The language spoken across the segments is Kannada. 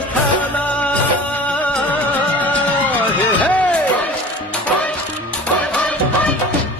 ಸ್ಥಾನ.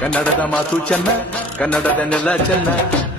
ಕನ್ನಡದ ಮಾತು ಚೆನ್ನ, ಕನ್ನಡದ ನೆಲ ಚೆನ್ನ,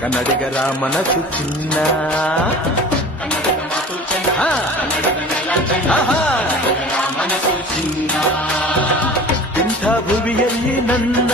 ಕನ್ನಡಿಗರ ಮನಸ್ಸು ಚಿನ್ನ. ಇಂಥ ಭುವಿಯಲ್ಲಿ ನನ್ನ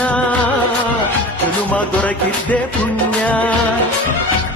ಜನುಮ ದೊರಕಿದ್ದೆ ಪುಣ್ಯ.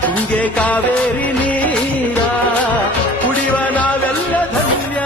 ತುಂಗೆ ಕಾವೇರಿ ನೀರ ಕುಡಿವ ನಾವೆಲ್ಲ ಧನ್ಯ.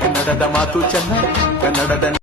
ಕನ್ನಡದ ಮಾತು ಚೆನ್ನ, ಕನ್ನಡದ